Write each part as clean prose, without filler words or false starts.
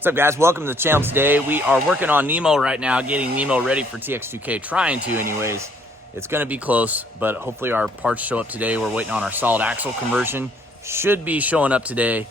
What's up, guys? Welcome to the channel today. We are working on Nemo right now, getting Nemo ready for TX2K, trying to anyways. It's going to be close, but hopefully our parts show up today. We're waiting on our solid axle conversion. Should be showing up today.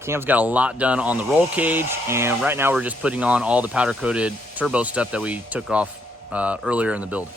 Cam's got a lot done on the roll cage, and right now we're just putting on all the powder-coated turbo stuff that we took off earlier in the build.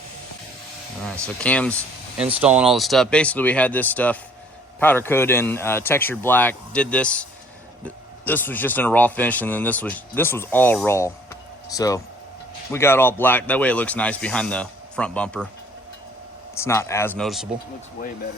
All right, so Cam's installing all the stuff. Basically, we had this stuff powder-coated in textured black. Did this. This was just in a raw finish, and then this was all raw. So we got all black. That way it looks nice behind the front bumper. It's not as noticeable. Looks way better.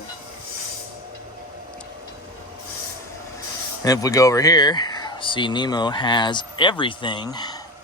And if we go over here, see Nemo has everything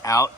out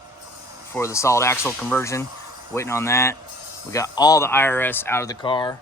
for the solid axle conversion. Waiting on that. We got all the IRS out of the car.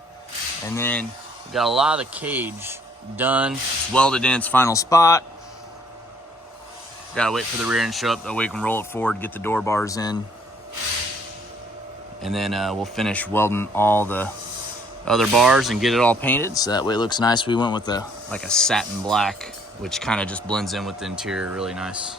And then we got a lot of the cage done. It's welded in its final spot. Gotta wait for the rear end to show up, that way we can roll it forward, get the door bars in. And then we'll finish welding all the other bars and get it all painted, so that way it looks nice. We went with like a satin black, which kind of just blends in with the interior really nice.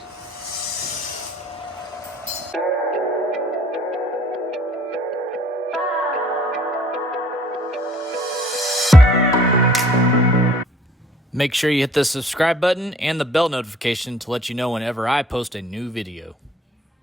Make sure you hit the subscribe button and the bell notification to let you know whenever I post a new video.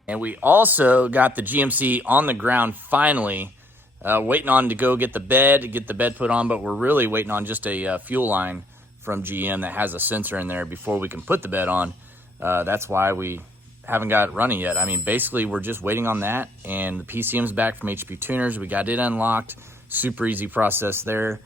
And we also got the GMC on the ground finally. Waiting on to go get the bed put on, but we're really waiting on just a fuel line from GM that has a sensor in there before we can put the bed on. That's why we haven't got it running yet. I mean, basically, we're just waiting on that, and the PCM's back from HP Tuners. We got it unlocked. Super easy process there.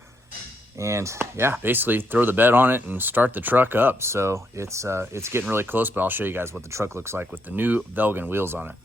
And yeah, basically throw the bed on it and start the truck up. So it's getting really close, but I'll show you guys what the truck looks like with the new Velgen wheels on it.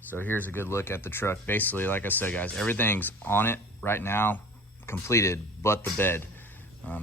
So here's a good look at the truck. Basically, like I said, guys, everything's on it right now, completed, but the bed,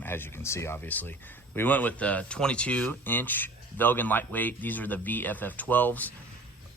as you can see, obviously. We went with the 22-inch Velgen lightweight. These are the VFF12s.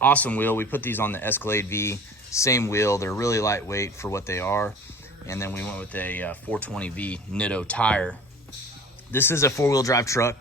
Awesome wheel. We put these on the Escalade V. Same wheel. They're really lightweight for what they are. And then we went with a 420V Nitto tire. This is a four-wheel drive truck,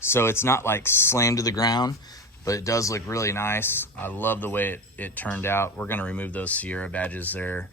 so it's not like slammed to the ground, but it does look really nice. I love the way it turned out. We're gonna remove those Sierra badges there.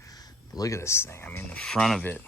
But look at this thing. I mean, the front of it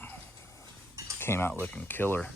came out looking killer.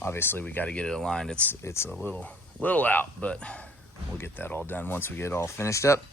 Obviously, we gotta get it aligned. It's a little out, but we'll get that all done once we get it all finished up.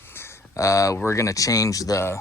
We're gonna change the,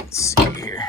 let's see here.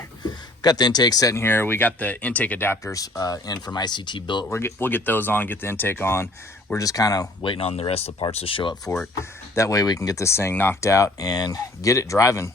Got the intake set in here. We got the intake adapters in from ICT built. We'll get those on, get the intake on. We're just kind of waiting on the rest of the parts to show up for it. That way we can get this thing knocked out and get it driving.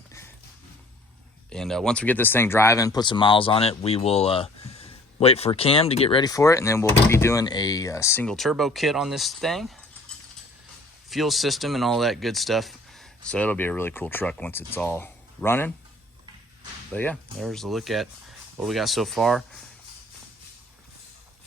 And once we get this thing driving, put some miles on it, we will wait for Cam to get ready for it, and then we'll be doing a single turbo kit on this thing, fuel system and all that good stuff. So it'll be a really cool truck once it's all running. But yeah, there's a look at what we got so far.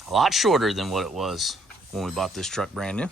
A lot shorter than what it was when we bought this truck brand new.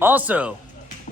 Also,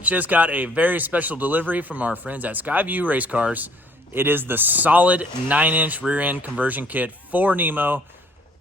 just got a very special delivery from our friends at Skyview Racecars. It is the solid 9-inch rear end conversion kit for Nemo.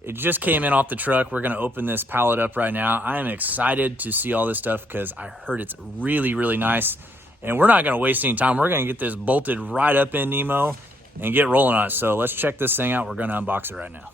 It just came in off the truck. We're gonna open this pallet up right now. I am excited to see all this stuff because I heard it's really, really nice. And we're not going to waste any time. We're going to get this bolted right up in Nemo and get rolling on it. So let's check this thing out. We're going to unbox it right now.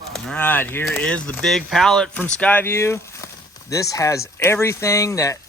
All right, here is the big pallet from Skyview. This has everything that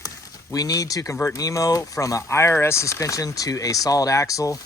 we need to convert Nemo from an IRS suspension to a solid axle.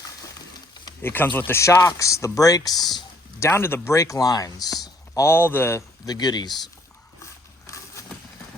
It comes with the shocks, the brakes, down to the brake lines, all the goodies.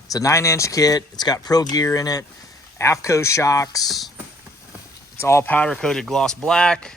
It's a 9-inch kit. It's got Pro Gear in it. AFCO shocks. It's all powder coated gloss black.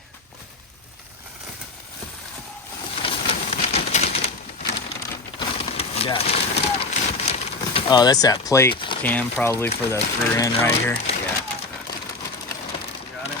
Yeah. Oh, that's that plate, Cam, probably for the rear end right here. Yeah. Got it.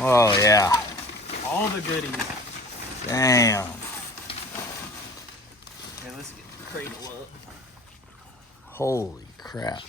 Oh yeah. All the goodies. Damn. Let's get the cradle up. Holy crap.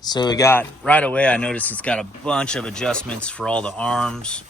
So we got, right away I noticed it's got a bunch of adjustments for all the arms.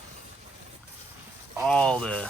all the...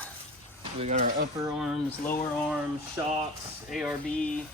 We got our upper arms, lower arms, shocks, ARB.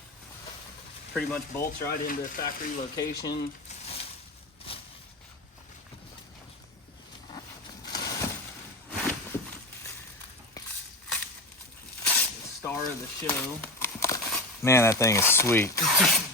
Pretty much bolts right into factory location. The star of the show. Man, that thing is sweet.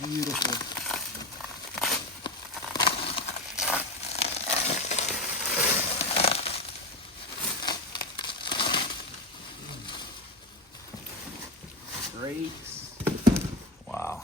Beautiful. Brakes. Wow.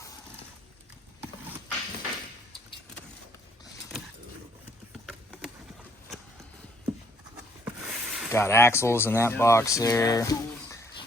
Got axles in that box there. Axles.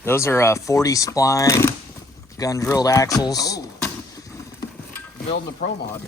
Those are 40 spline gun drilled axles. Oh, building a pro mod.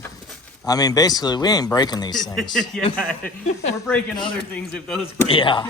I mean, basically, we ain't breaking these things. Yeah, we're breaking other things if those break. Yeah.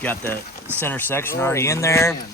Got the center section already in there. Man.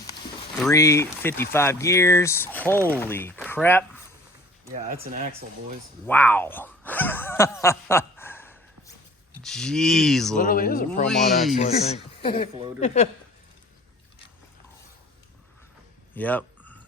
355 gears. Holy crap. Yeah, that's an axle, boys. Wow. Jeez, Literally is a pro mod axle, I think. Floater. Yep,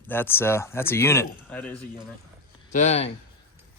that's a unit. That is a unit. Dang.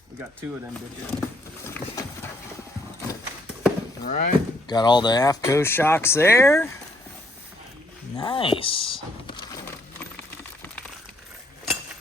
We got two of them bitches. All right. Got all the AFCO shocks there. Nice.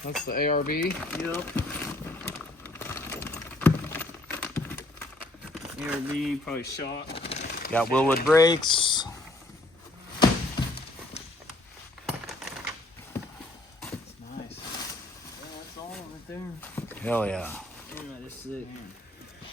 That's the ARB. Yep. ARB, probably shot. Got Willwood brakes. That's nice. Yeah, that's all right there. Hell yeah. Yeah, that's sick.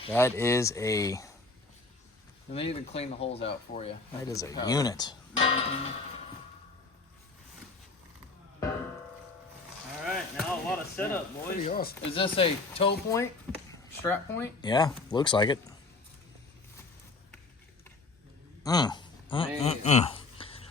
That is a And they even clean the holes out for you. unit. All right, now a lot of setup, boys. Pretty awesome. Is this a toe point? Strap point? Yeah, looks like it. Man.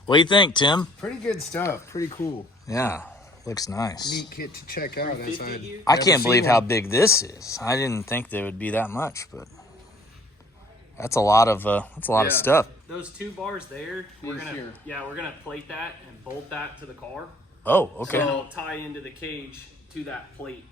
What do you think, Tim? Pretty good stuff. Pretty cool. Yeah, looks nice. Neat kit to check out. As 350 gear? I Never can't believe seen how one. big this is. I didn't think there would be that much, but that's a lot of stuff. Those two bars there, we're These gonna here. we're gonna plate that and bolt that to the car. Oh, okay. So it'll tie into the cage to that plate.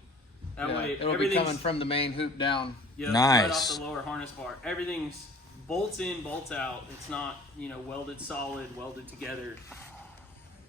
That Yeah, way it'll be everything's coming from the main hoop down. right Nice. off the lower harness bar. Everything's bolts in, bolts out. It's not, welded solid, welded together.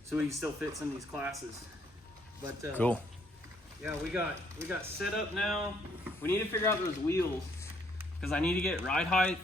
So we can still fit some of these classes. But Cool. yeah, we got set up now. We need to figure out those wheels because I need to get ride height.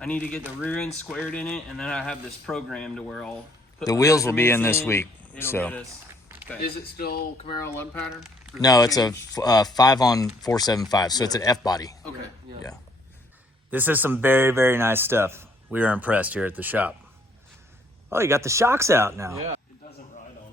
I need to get the rear end squared in it, and then I have this program to where I'll put The my wheels will be in measurements this week, It'll so. get us. Okay. Is it still Camaro 11 pattern? Or No, is it's it a 5 on 475, so it's an F body. changed? Okay. Yeah. This is some very, very nice stuff. We are impressed here at the shop. Oh, you got the shocks out now. Yeah. It doesn't ride on them.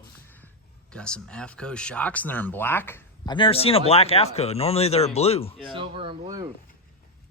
Got some AFCO shocks, and they're in black. I've never seen I a black like the black. AFCO. Normally they're blue. Yeah. Silver and blue.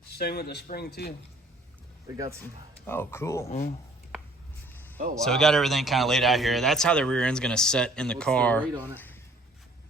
Same with the spring too. We got some. Oh, cool. Oh, wow. So we got everything kind of laid out here. That's how the rear end's going to set in the What's car. The weight on it?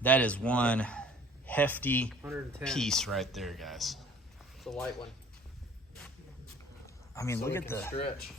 That is one hefty 110. piece right there, guys. It's a light one. I mean, So look it at can stretch.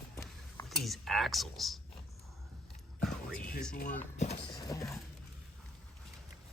these axles. Crazy.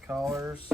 Collars.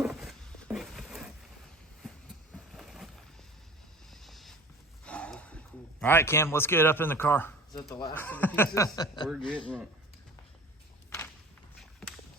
All right, Cam, let's get it up in the car. Is that the last of the pieces? We're getting it.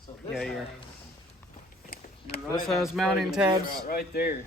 So Yeah, you're- This has mounting tabs. Right there.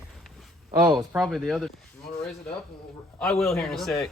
Oh, it's probably the other. You want to raise it up? And we'll... I will here in a sec.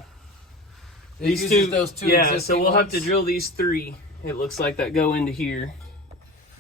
It These uses two, those two. yeah. existing So we'll have to ones? drill these three. It looks like that go into here.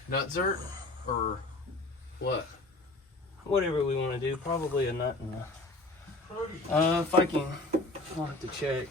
Nutzert or what? Whatever we want to do. Probably a nut. If I can, I'll have to check.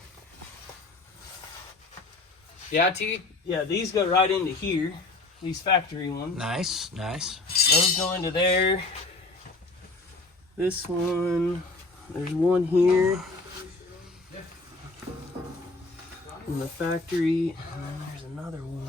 Yeah, T. Yeah, these go right into here. These factory ones. Nice, nice. Those go into there. This one. There's one here. In the factory. And then there's another one.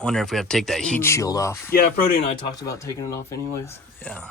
I wonder if we have to take that heat shield off. Yeah, Brody and I talked about taking it off anyways. Yeah.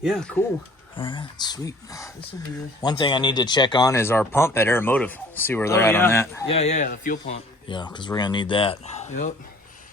Yeah, cool. All right, sweet. This will be good. One thing I need to check on is our pump at Aeromotive. See where they're at on that. Yeah, the fuel pump. Yeah, because we're going to need that. Yep.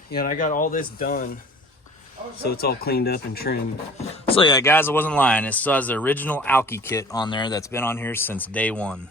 Yeah, and I got all this done. So it's all cleaned up and trimmed. So yeah, guys, I wasn't lying. It still has the original Alky kit on there that's been on here since day one.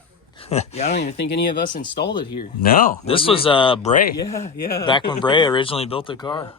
Yeah, I don't even think any of us installed it here. No, this was Bray. Yeah. Back when Bray originally built the car.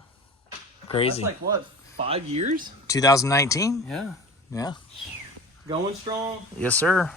Crazy. That's like, what, 5 years? 2019? Yeah. Yeah. Going strong. Yes, sir.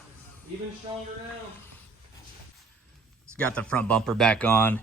Even stronger now. It's got the front bumper back on.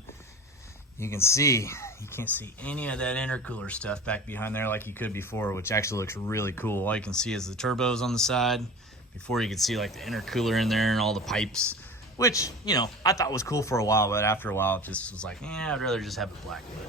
You can see, you can't see any of that intercooler stuff back behind there like you could before, which actually looks really cool. All you can see is the turbos on the side. Before you could see like the intercooler in there and all the pipes, which, you know, I thought was cool for a while, but after a while it just was like, I'd rather just have it black. But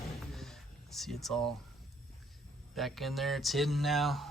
see, it's all back in there. It's hidden now.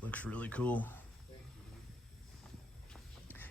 Looks really cool.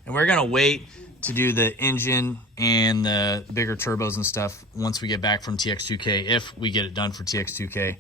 And we're gonna wait to do the engine and the bigger turbos and stuff once we get back from TX2K, if we get it done for TX2K.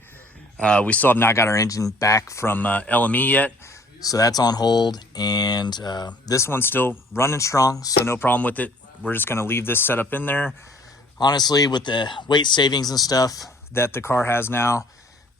We still have not got our engine back from LME yet, so that's on hold. And this one's still running strong, so no problem with it. We're just gonna leave this setup in there. Honestly, with the weight savings and stuff that the car has now,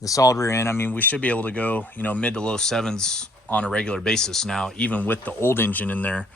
the solid rear end, I mean, we should be able to go, you know, mid to low sevens on a regular basis now, even with the old engine in there.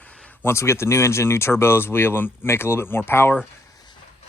Once we get the new engine, new turbos, we'll be able to make a little bit more power.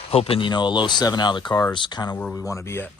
Hoping, you know, a low 7 out of the car is kind of where we want to be at.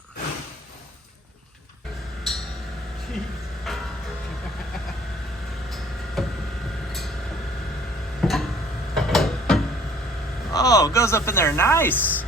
Oh, it goes up in there. Nice.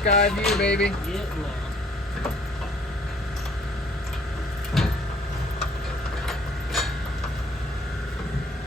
Skyview, baby.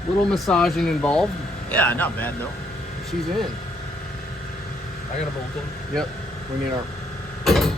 Little massaging involved. Yeah, not bad though. She's in. I got a bolt in. Yep. We need our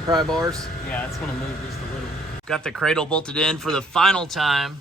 pry bars. Yeah, it's gonna move just a little. Got the cradle bolted in for the final time.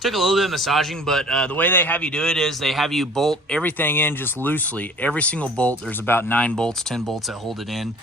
Took a little bit of massaging, but the way they have you do it is they have you bolt everything in just loosely. Every single bolt, there's about 9 bolts, 10 bolts that hold it in.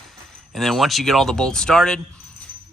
And then once you get all the bolts started,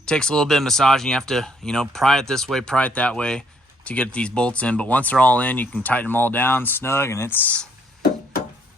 takes a little bit of massaging. You have to, you know, pry it this way, pry it that way to get these bolts in. But once they're all in, you can tighten them all down snug, and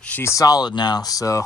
she's solid now. So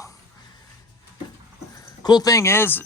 cool thing is,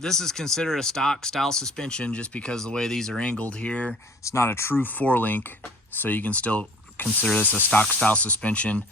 this is considered a stock style suspension just because the way these are angled here. It's not a true 4-link, so you can still consider this a stock style suspension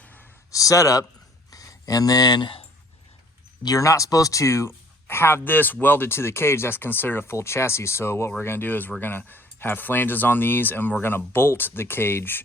setup. And then you're not supposed to have this welded to the cage. That's considered a full chassis. So what we're going to do is we're going to have flanges on these, and we're going to bolt the cage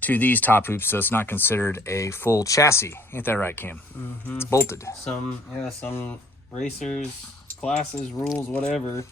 to these top hoops, so it's not considered a full chassis. Ain't that right, Cam? Mm-hmm. It's bolted. Some racers, classes, rules, whatever,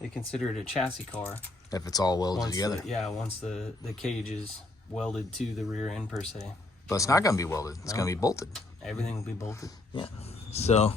they consider it a chassis car. If it's all welded together. Once the cage is welded to the rear end per se. But it's not going to be welded. It's going to be bolted. Everything will be bolted. Yeah. So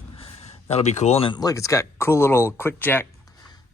that'll be cool. And then look, it's got cool little quick jack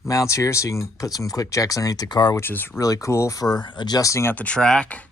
mounts here, so you can put some quick jacks underneath the car, which is really cool for adjusting at the track.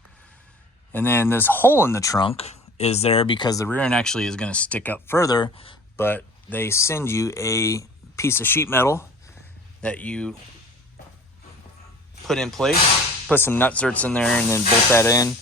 And then this hole in the trunk is there because the rear end actually is going to stick up further, but they send you a piece of sheet metal that you put in place, put some nut zerts in there, and then bolt that in,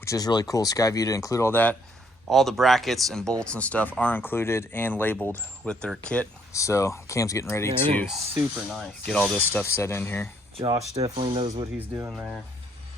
which is really cool. Skyview to include all that. All the brackets and bolts and stuff are included and labeled with their kit. So Cam's getting ready to super nice. Get all this stuff set in here. Josh definitely knows what he's doing there.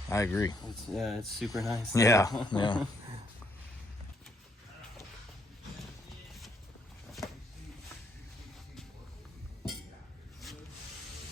I agree. It's super nice. Yeah, yeah.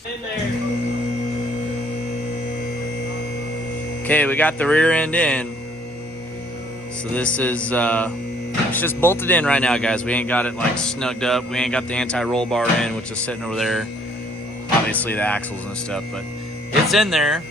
In there. Okay, we got the rear end in. So this is, it's just bolted in right now, guys. We ain't got it like snugged up. We ain't got the anti-roll bar in, which is sitting over there. Obviously the axles and stuff, but it's in there.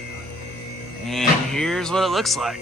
And here's what it looks like.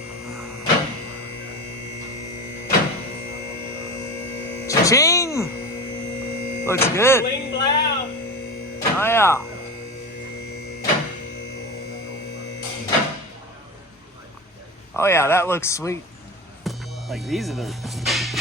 Cha-ching! Looks good. Bling blow. Oh yeah. Oh yeah, that looks sweet. Like these are the...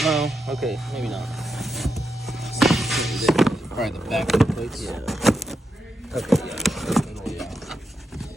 No, okay, maybe not. Probably the back of the plates. Yeah. Okay, yeah.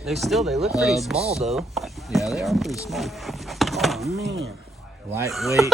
They look pretty small though. Yeah, they are pretty small. Oh, man. Lightweight.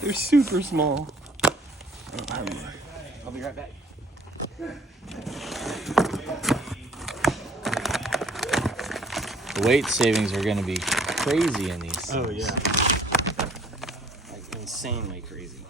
They're super small. I'll be right back. The weight savings are going to be crazy in these things. Oh, yeah. Like, insanely crazy.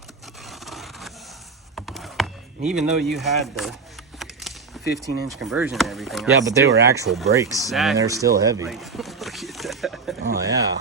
And even though you had the 15-inch conversion and everything. Yeah, but they were actual brakes. Exactly. I mean, they're still heavy. Like, look at that. Oh, yeah.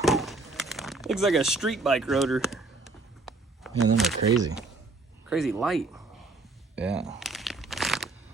Looks like a street bike rotor. Yeah, them are crazy. Crazy light. Yeah.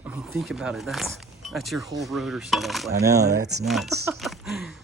I mean, think about it. That's your whole rotor setup. Like, I know, that's nuts.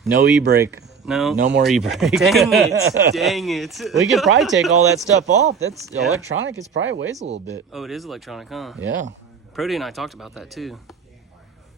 No e-brake. No. No more e-brake. Dang it. Dang it. We could probably take all that stuff off. That's electronic. It probably weighs a little bit. Oh, it is electronic, huh? Yeah. Brody and I talked about that too.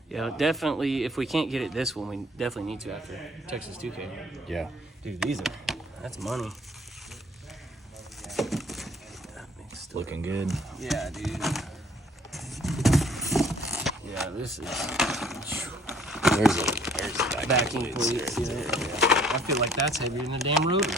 Yeah, definitely. If we can't get it this one, we definitely need to after Texas 2K. Yeah. Dude, that's money. Looking good. Yeah, dude. Yeah, this is There's the backing plates. Yeah. I feel like that's heavier than a damn rotor.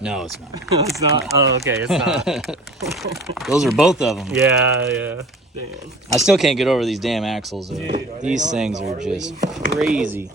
No, it's not. It's not. Oh, okay, it's not. Those are both of them. Yeah. Damn. I still can't get over these damn axles. Dude, These things are just crazy.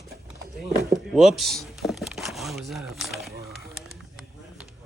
Damn. Whoops. Why was that upside down?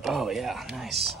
Oh, yeah. Nice.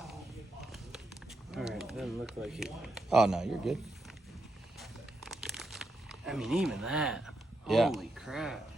All right, doesn't look like it. Oh, no, you're good. I mean, even that. Yeah. Holy crap.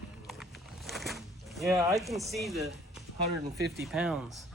Yeah, I can see the 150 pounds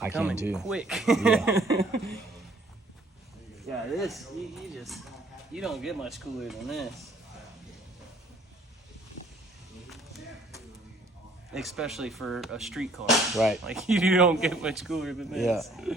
I coming can too. quick. Yeah. Yeah, this, you don't get much cooler than this. Especially for a street car. Right. Like, you don't get much cooler than this. Yeah.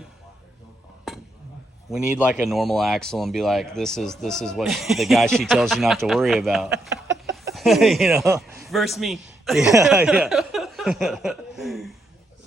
We need like a normal axle and be like, this is what the guy she tells you not to worry about. You know? Verse me. Yeah.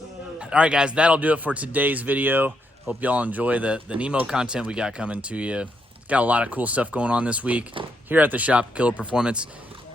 All right, guys, that'll do it for today's video. Hope y'all enjoy the Nemo content we got coming to you. Got a lot of cool stuff going on this week here at the shop, Killer Performance.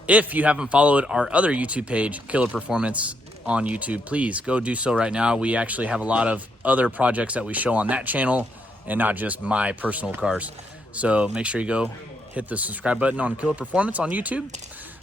If you haven't followed our other YouTube page, Killer Performance on YouTube, please go do so right now. We actually have a lot of other projects that we show on that channel and not just my personal cars. So make sure you go hit the subscribe button on Killer Performance on YouTube.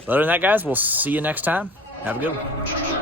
But other than that, guys, we'll see you next time. Have a good one.